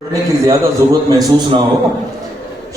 پڑھنے کی زیادہ ضرورت محسوس نہ ہو.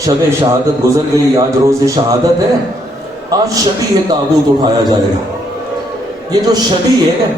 شب شہادت گزر گئی، آج روز شہادت ہے. آج شبی تابوت اٹھایا جائے گا. یہ جو شبی ہے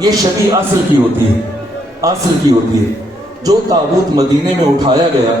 یہ شبی اصل کی ہوتی ہے، اصل کی ہوتی ہے. جو تابوت مدینے میں اٹھایا گیا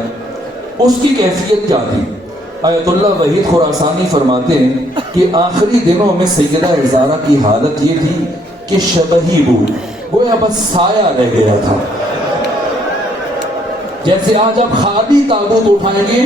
اس کی کیفیت کیا تھی؟ آیت اللہ وحید خراسانی فرماتے ہیں کہ آخری دنوں میں سیدہ زہرا کی حالت یہ تھی کہ شبہی بو گویا بس سایہ رہ گیا تھا. جیسے آج اب خالی تابوت اٹھائیں گے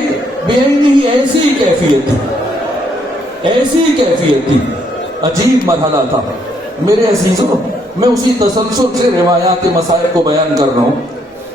بے عینی ایسی کیفیت تھی، ایسی کیفیت تھی. عجیب مرحلہ تھا. میرے عزیزوں، میں اسی تسلسل سے روایات مسائل کو بیان کر رہا ہوں،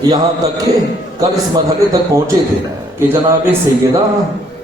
یہاں تک کہ کل اس مرحلے تک پہنچے تھے کہ جناب سیدہ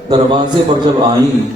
دروازے پر جب آئیں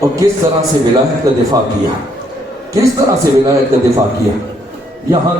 اور کس طرح سے ولایت کا دفاع کیا، کس طرح سے ولایت کا دفاع کیا. یہاں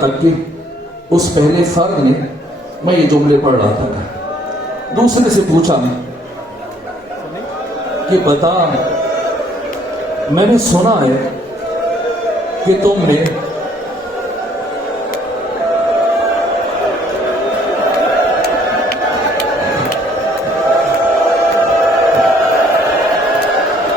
تک کہ اس پہلے فرد نے، میں یہ جملے پڑھ رہا تھا، دوسرے سے پوچھا کہ بتا، میں نے سنا ہے کہ تم نے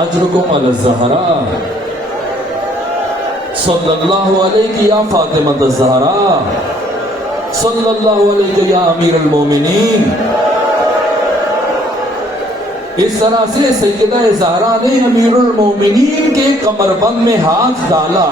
اجرکم علی الزہرا صلی اللہ علیہ یا فاطمہ الزہرا صلی اللہ علیہ یا امیر المومنین. اس طرح سے سیدہ زہرا نے امیر المومنین کے کمربند میں ہاتھ ڈالا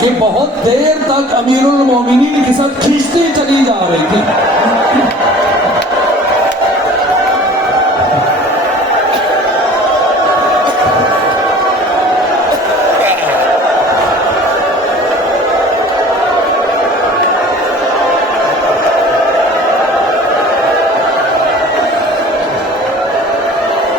کہ بہت دیر تک امیر المومنین کے ساتھ کھینچتی چلی جا رہی تھی.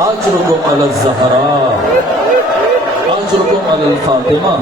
اجرکم علی الزہرا اجرکم علی الفاطمہ.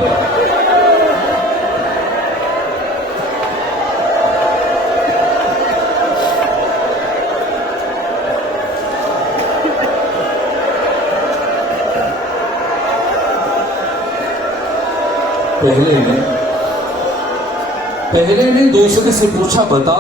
پہلے نے دوسرے سے پوچھا، بتا،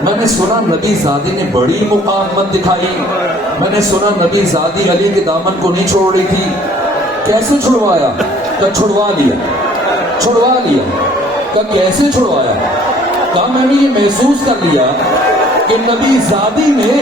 میں نے سنا نبی زادی نے بڑی مقاومت دکھائی، میں نے سنا نبی زادی علی کے دامن کو نہیں چھوڑ رہی تھی، کیسے چھڑوایا؟ کہ چھڑوا لیا. کہ کیسے چھڑوایا؟ کہا میں نے یہ محسوس کر لیا کہ نبی زادی نے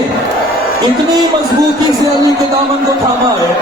اتنی مضبوطی سے علی کے دامن کو تھاما ہے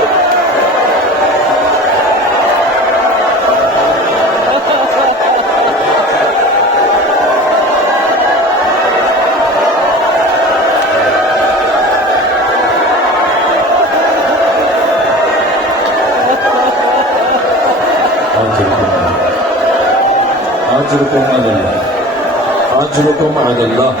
اجرکم علی اللہ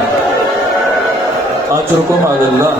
اجرکم علی اللہ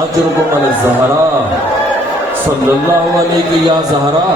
اجرکم علی الزہرا صلی اللہ علیہ یا زہرا.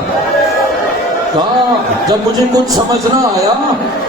کہا جب مجھے کچھ سمجھ نہ آیا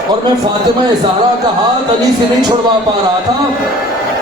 اور میں فاطمہ زہرا کا ہاتھ علی سے نہیں چھڑوا پا رہا تھا،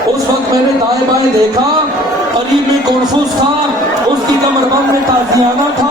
اس وقت میں نے دائیں بائیں دیکھا، قریب میں کنفوس تھا، اس کی کمربند میں تازیانہ تھا.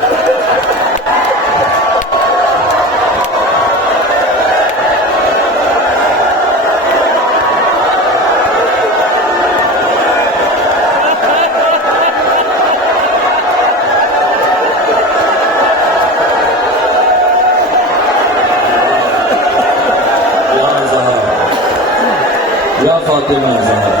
یا فاطمہ زہرا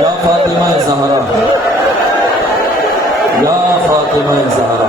یا فاطمہ زہرا یا فاطمہ زہرا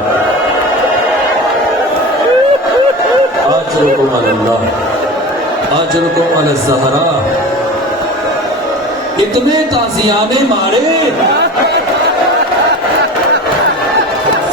اجرکم علی اللہ اجرکم علی الزہرا اتنے تازیانے مارے،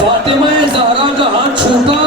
فاطمہ زہرا کا ہاتھ چھوٹا،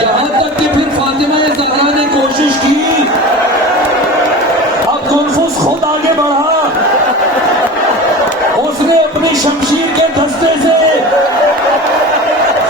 یہاں تک کہ پھر فاطمہ زہرا نے کوشش کی، اب کنفس خود آگے بڑھا، اس نے اپنی شمشیر کے دستے سے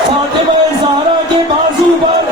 فاطمہ زہرا کے بازو پر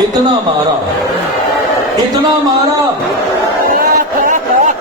اتنا مارا، اتنا مارا۔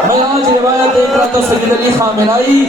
میں آج روایت دیکھ رہا تھا سید علی خامنائی،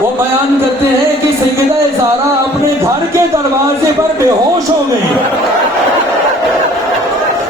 وہ بیان کرتے ہیں کہ سیدہ زہرا اپنے گھر کے دروازے پر بے ہوش ہو گئی،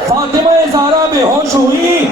فاطمہ زہرا بے ہوش ہوئی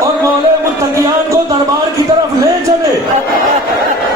اور مولا متقیان کو دربار کی طرف لے چلے۔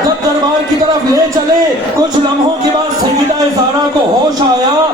جب دربار کی طرف لے چلے، کچھ لمحوں کے بعد سیدہ زہرا کو ہوش آیا،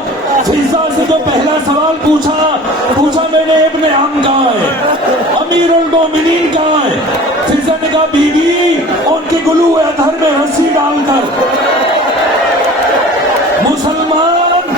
فضا سے جو پہلا سوال پوچھا میں نے ابن عم کہاں ہے، امیر المومنین کہاں ہے؟ فضا نے کہا بی بی ان کے گلو اطہر میں رسی ڈال کر مسلمان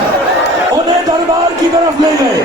انہیں دربار کی طرف لے گئے۔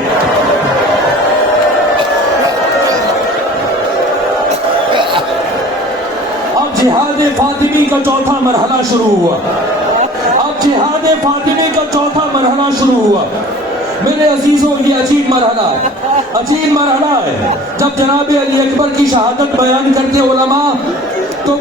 اب جہاد فاطمی کا چوتھا مرحلہ شروع ہوا، اب جہاد فاطمی کا چوتھا مرحلہ شروع ہوا۔ میرے عزیزوں، یہ عجیب مرحلہ ہے، عجیب مرحلہ ہے۔ جب جناب علی اکبر کی شہادت بیان کرتے علماء تو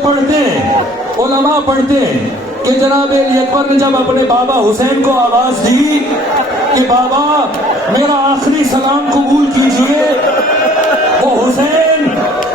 علماء پڑھتے ہیں کہ جناب علی اکبر نے جب اپنے بابا حسین کو آواز دی کہ بابا میرا آخری سلام قبول کیجئے، وہ حسین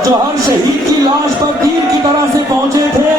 جو ہر شہید کی لاش پر تیر کی طرح سے پہنچے تھے،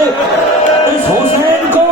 اس حسین کو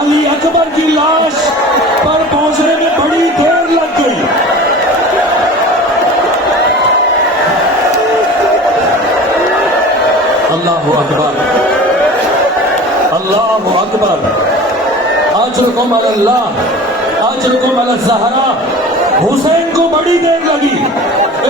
علی اکبر کی لاش پر پہنچنے میں بڑی دیر لگ گئی۔ اللہ اکبر، اللہ اکبر، اجرکم علی اللہ، اجرکم علی الزہرا۔ حسین کو بڑی دیر لگی،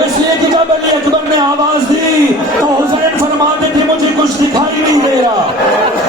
اس لیے کہ جب علی اکبر نے آواز دی تو حسین فرماتے تھے مجھے کچھ دکھائی نہیں دے رہا۔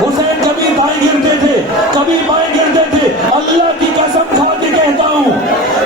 حسین کبھی دائیں گرتے تھے، کبھی بائیں گرتے تھے۔ اللہ کی قسم کھا کے کہتا ہوں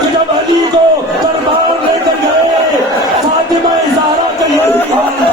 کہ جب علی کو دربار لے کر گئے، فاطمہ زہرا کا یہی حال تھا۔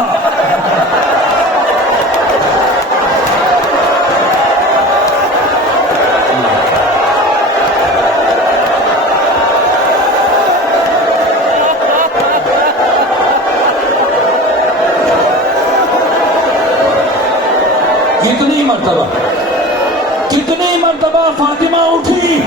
کتنی مرتبہ فاطمہ اٹھی،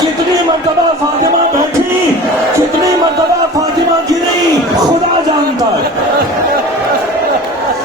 کتنی مرتبہ فاطمہ بیٹھی، کتنی مرتبہ فاطمہ گری، خدا جانتا ہے،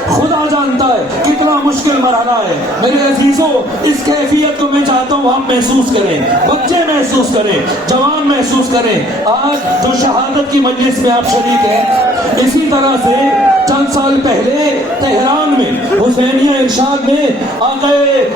خدا جانتا ہے کتنا مشکل مرحلہ ہے۔ میرے عزیزوں، اس کیفیت کو میں چاہتا ہوں ہم محسوس کریں، بچے محسوس کریں، جوان محسوس کریں۔ آج جو شہادت کی مجلس میں آپ شریک ہیں، اسی طرح سے چند سال پہلے تہران میں حسینیہ ارشاد میں آقا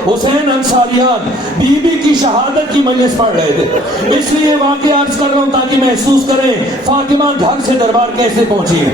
حسین انصاریان بی بی کی شہادت کی مجلس پڑھ رہے تھے۔ اس لیے واقعہ عرض کر رہا ہوں تاکہ محسوس کریں فاطمہ گھر سے دربار کیسے پہنچی۔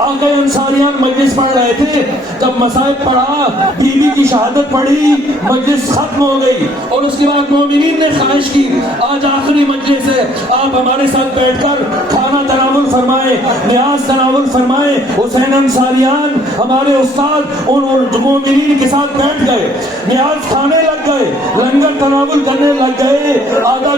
آقا انصاریان مجلس پڑھ رہے تھے، جب مصائب پڑھا، بی بی کی شہادت پڑھی، مجلس ختم ہو گئی، اور اس کے بعد مومنین نے خواہش کی آج آخری مجلس ہے، آپ ہمارے ساتھ بیٹھ کر کھانا تناول فرمائیں، نیاز تناول فرمائیں۔ حسین انصاریان ہمارے استاد ان مومنین کے ساتھ بیٹھ گئے، نیاز کھانے لگ گئے، لنگر تناول کرنے لگ گئے۔ آدھا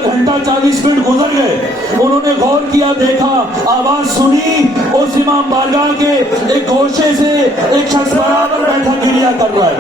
گھنٹہ 40 منٹ گزر گئے، انہوں نے غور کیا، دیکھا، آواز سنی، اس امام بارگاہ کے ایک گوشے سے ایک شخص برابر بیٹھا گریا کر رہا ہے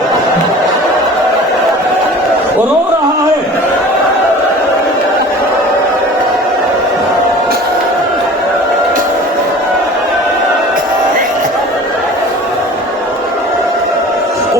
اور رو رہا ہے۔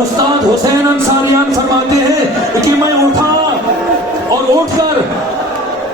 استاد حسین انصاریان فرماتے ہیں کہ میں اٹھا اور اٹھ کر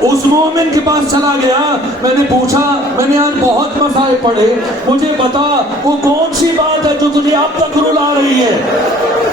اس مومن کے پاس چلا گیا. میں نے پوچھا, میں نے آج بہت مسائل پڑھے, مجھے بتا وہ کون سی بات ہے جو تجھے اب تک رلا رہی ہے.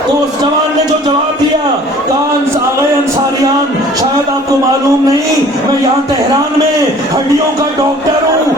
تو اس جوان نے جو جواب دیا, کہا آغا انصاریان, شاید آپ کو معلوم نہیں, میں یہاں تہران میں ہڈیوں کا ڈاکٹر ہوں.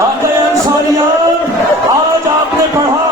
آغا انصاریان, آج آپ نے پڑھا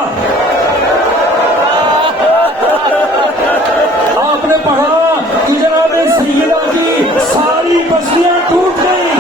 کہ جناب سیدہ کی ساری بستیاں ٹوٹ گئیں.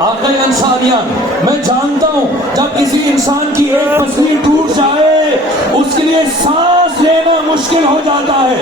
آقا انسانیان, میں جانتا ہوں جب کسی انسان کی ایک پسلی ٹوٹ جائے اس کے لیے سانس لینا مشکل ہو جاتا ہے.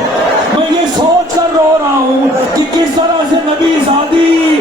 میں یہ سوچ کر رو رہا ہوں کہ کس طرح سے نبی زادی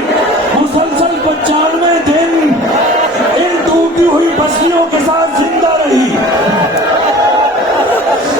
مسلسل 95 دن ان ٹوٹی ہوئی پسلیوں کے ساتھ زندہ رہی.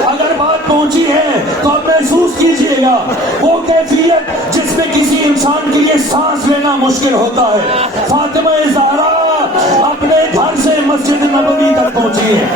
اگر بات پہنچی ہے تو اب محسوس کیجئے گا وہ کیفیت جس میں کسی انسان کے لیے سانس لینا مشکل ہوتا ہے. فاطمہ زہرا اپنے گھر سے مسجد نبوی تک پہنچی ہے.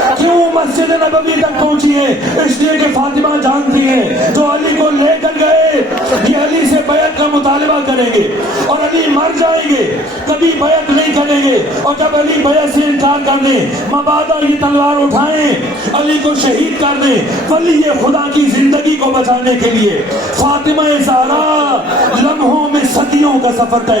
کیوں مسجد نبوی تک پہنچی ہے؟ اس لیے کہ فاطمہ جانتی ہے جو علی کو لے کر گئے یہ علی سے بیعت کا مطالبہ کریں گے اور علی مر جائیں گے, کبھی بیعت نہیں کریں گے. اور جب علی بیعت سے انکار کر دیں, مبادا یہ تلوار اٹھائیں, علی کو شہید کر دیں, ولی خدا کی زندگی کو بچانے کے لیے فاطمہ زہرا لمحوں میں صدیوں کا سفر طے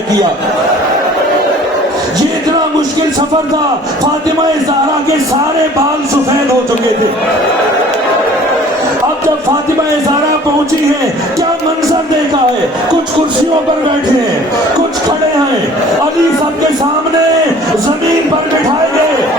کیا. یہ اتنا مشکل سفر تھا, فاطمہ زہرا کے سارے بال سفید ہو چکے تھے. اب جب فاطمہ زہرا پہنچی ہے, کیا منظر دیکھا ہے, کچھ کرسیوں پر بیٹھے ہیں, کچھ کھڑے ہیں, علی سب کے سامنے زمین پر بٹھائے گئے.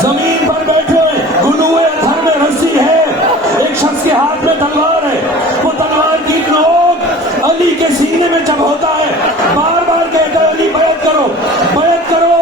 زمین پر بیٹھے, گلوئے ادھر میں رسی ہے, ایک شخص کے ہاتھ میں تلوار ہے. وہ تلوار کی نوک علی کے سینے میں جب ہوتا ہے بار بار کہتا ہے علی بیعت کرو, بیعت کرو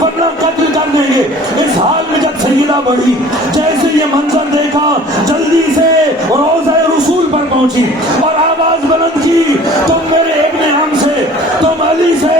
ورنہ قتل کر دیں گے. اس حال میں جب سیدہ بڑھی, جیسے یہ منظر دیکھا جلدی سے روضہ رسول پر پہنچی اور آواز بلند کی, تم میرے ابن عم سے, تم علی سے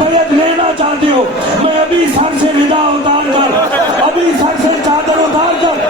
بیعت لینا چاہتے ہو, میں ابھی سر سے ندا اتار کر, ابھی سر سے چادر اتار کر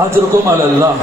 اجرکم علی اللہ,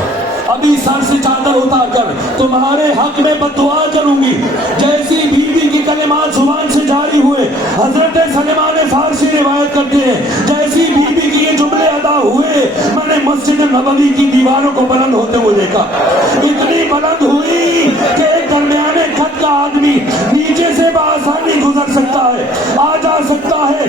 ابھی سر سے چادر اتار کر تمہارے حق میں بددعا کروں گی. جیسی بیوی کی کلمات زبان سے جاری ہوئے, حضرت سلیمان فارسی روایت کرتے ہیں, جیسی بیوی کی یہ جملے ادا ہوئے میں نے مسجد نبوی کی دیواروں کو بلند ہوتے ہوئے دیکھا. اتنی بلند ہوئی کہ ایک درمیانے خط کا آدمی نیچے سے بآسانی گزر سکتا ہے, آ جا سکتا ہے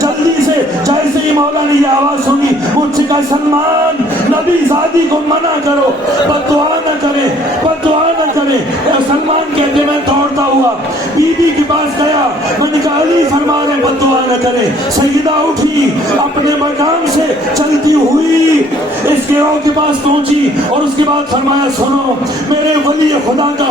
جلدی سے. جیسے ہی مولا نے یہ آواز سنی, مجھ سے کہا سلمان نبی زادی کو منع کرو, بددعا نہ کرے, بددعا نہ کرے. سلمان کہتے میں دوڑتا ہوا بی بی کے پاس گیا, میں نے کہا علی فرما رہے بددعا نہ کرے. سیدہ اٹھی, اپنے مقام سے چلتی ہوئی اس گروہ کے پاس پہنچی اور اس کے بعد فرمایا سنو, میرے ولی خدا کا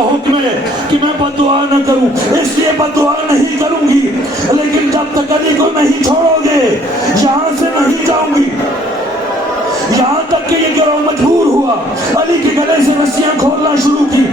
حکم ہے کہ میں بددعا نہ کروں, اس لیے بددعا نہیں کروں گی, لیکن جب تک علی کو نہیں چھوڑو گے یہاں سے نہیں جاؤں گی. یہاں تک کہ یہ گروہ مجبور ہوا, علی کے گلے سے رسیاں کھولنا شروع کی.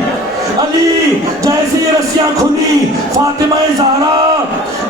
علی جیسے یہ رسیاں کھلی, فاطمہ زہرا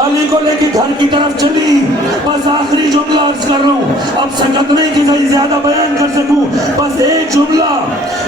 علی کو لے کے گھر کی طرف چلی. بس آخری جملہ عرض کر رہا ہوں, اب سکت نہیں کہ زیادہ بیان کر سکوں, بس ایک جملہ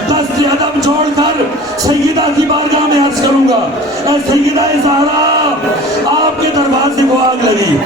دست ادب جوڑ کر سیدہ کی بارگاہ میں عرض کروں گا. اے سیدہ زہرا, آپ کے دروازے کو آگ لگی.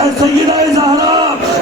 اے سیدہ زہرا,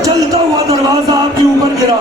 چلتا ہوا دروازہ آپ کے اوپر گرا.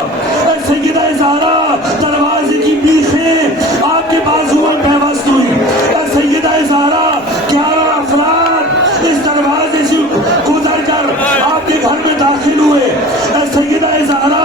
اے سیدہ زہرا, دروازے کی بیخیں آپ کے بازو میں پیوست ہوئی. اے سیدہ زہرا, 11 افراد اس دروازے سے گزر کر آپ کے گھر میں داخل ہوئے. اے سیدہ زہرا,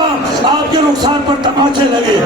آپ کے رخسار مزار پر تماچے لگے،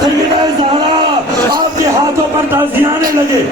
سیدہ زہرا آپ کے ہاتھوں پر تازیانے لگے،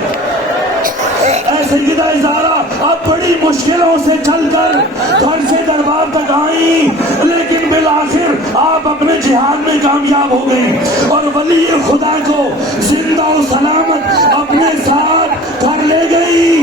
اے سیدہ زہرا آپ بڑی مشکلوں سے چل کر گھر سے دربار تک آئیں، لیکن بالآخر آپ اپنے جہاد میں کامیاب ہو گئی اور ولی خدا کو زندہ و سلامت اپنے ساتھ گھر لے گئی۔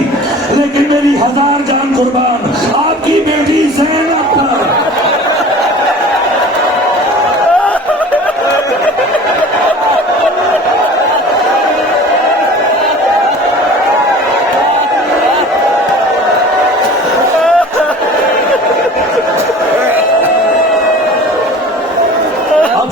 لیکن میری ہزار جان قربان آپ کی بیٹی زینب پر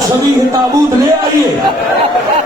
شبیہ تابوت لے آئیے،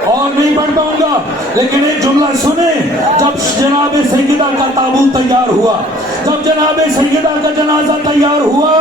اور نہیں پڑھ پاؤں گا لیکن ایک جملہ سنیں۔ جب جناب سیدہ کا تابوت تیار ہوا، جب جناب سیدہ کا جنازہ تیار ہوا،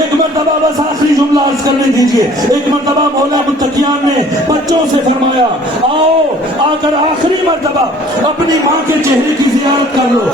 ایک مرتبہ بس آخری جملہ عرض کرنے دیجئے، ایک مرتبہ مولا متقیان نے بچوں سے فرمایا آؤ آ کر آخری مرتبہ اپنی ماں کے چہرے کی زیارت کر لو۔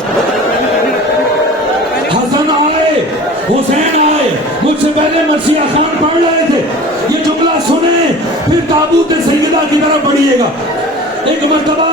حسن آئے، حسین آئے، مجھ سے پہلے مرثیہ خان پڑھ رہے تھے، یہ جملہ سنیں پھر تابوت سیدہ کی طرف بڑھیے گا۔ ایک مرتبہ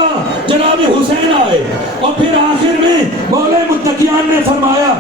جناب حسین آئے اور پھر آخر میں مولا متقیان نے فرمایا،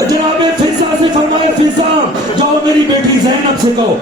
جناب فضہ سے فرمایا فضہ جاؤ میری بیٹی زینب سے کہو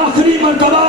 آخری مرتبہ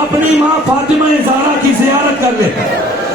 اپنی ماں فاطمہ زہرا کی زیارت کر لے۔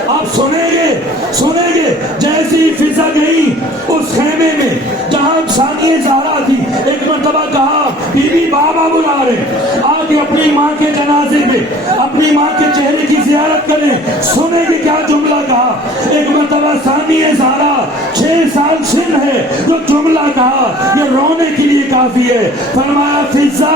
آپ سنیں گے جیسی فضا گئی اس خیمے میں جہاں ثانیہ زہرا تھی، ایک مرتبہ کہا بی بی بابا بلا رہے، آگے اپنی ماں کے جنازے پہ اپنی ماں کے چہرے کی زیارت کریں۔ سنیں گے کیا جملہ کہا، ایک مرتبہ ثانیہ زہرا 6 سال سن ہے، جو جملہ کہا یہ رونے کے لیے کافی ہے، فرمایا فضا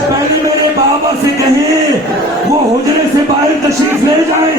پہلے میرے بابا سے کہیں وہ حجرے سے باہر تشریف لے جائیں،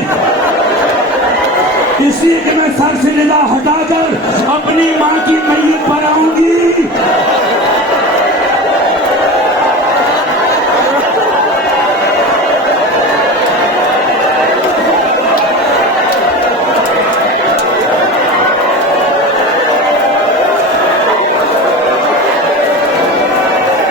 اس لیے کہ میں سر سے نگاہ ہٹا کر اپنی ماں